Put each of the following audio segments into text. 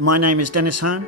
My name is Dennis Hone.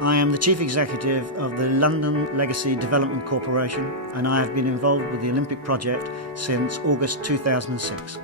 I am the Chief Executive of the London Legacy Development Corporation, and I have been involved with the Olympic project since August 2006.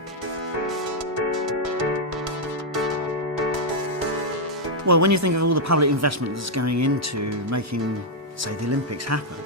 Well, when you think of all the public investment that's going into making, say, the Olympics happen,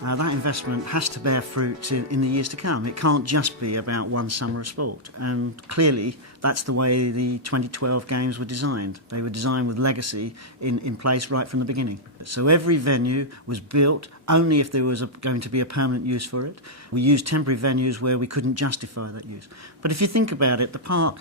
that investment has to bear fruit in the years to come. It can't just be about one summer of sport. And clearly, that's the way the 2012 Games were designed. They were designed with legacy in place right from the beginning. So every venue was built only if there was going to be a permanent use for it. We used temporary venues where we couldn't justify that use. But if you think about it, the park,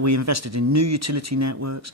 we invested in new utility networks.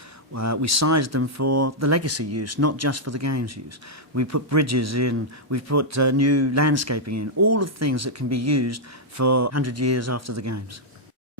We sized them for the legacy use, not just for the Games use. We put bridges in, we've put new landscaping in, all of the things that can be used for 100 years after the Games.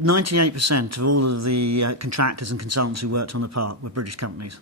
98% of all of the contractors and consultants who worked on the park were British companies.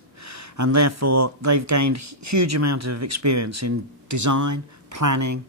And therefore, they've gained a huge amount of experience in design, planning,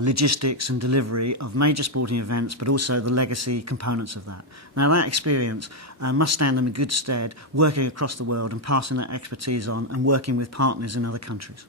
logistics and delivery of major sporting events, but also the legacy components of that. Now that experience must stand them in good stead working across the world and passing that expertise on and working with partners in other countries.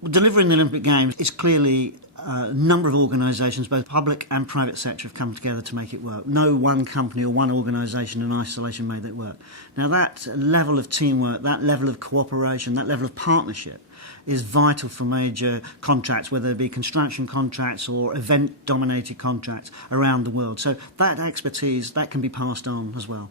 Well, delivering the Olympic Games is clearly a number of organisations, both public and private sector, have come together to make it work. No one company or one organisation in isolation made it work. Now that level of teamwork, that level of cooperation, that level of partnership is vital for major contracts, whether it be construction contracts or event-dominated contracts around the world. So that expertise, that can be passed on as well.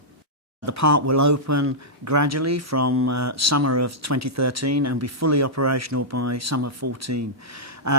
The park will open gradually from summer of 2013 and be fully operational by summer 14.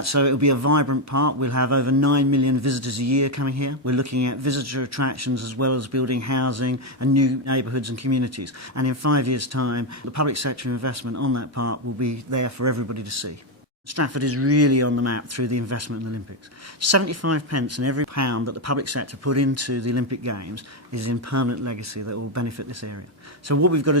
So it will be a vibrant park. We'll have over 9 million visitors a year coming here. We're looking at visitor attractions as well as building housing and new neighbourhoods and communities. And in 5 years' time, the public sector investment on that park will be there for everybody to see. Stratford is really on the map through the investment in the Olympics. 75 pence in every pound that the public sector put into the Olympic Games is in permanent legacy that will benefit this area. So what we've got to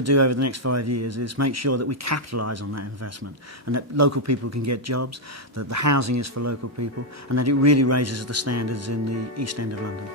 do over the next 5 years is make sure that we capitalise on that investment and that local people can get jobs, that the housing is for local people, and that it really raises the standards in the East End of London.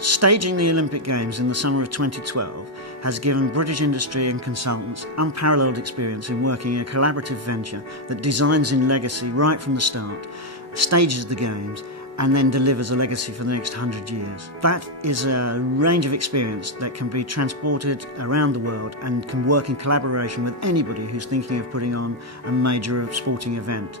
Staging the Olympic Games in the summer of 2012 has given British industry and consultants unparalleled experience in working in a collaborative venture that designs in legacy right from the start, stages the Games, and then delivers a legacy for the next 100 years. That is a range of experience that can be transported around the world and can work in collaboration with anybody who's thinking of putting on a major sporting event.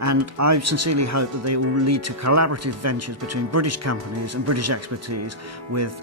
And I sincerely hope that they will lead to collaborative ventures between British companies and British expertise with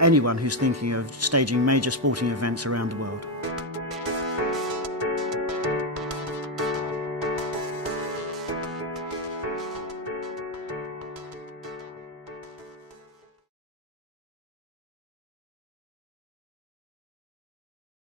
anyone who's thinking of staging major sporting events around the world.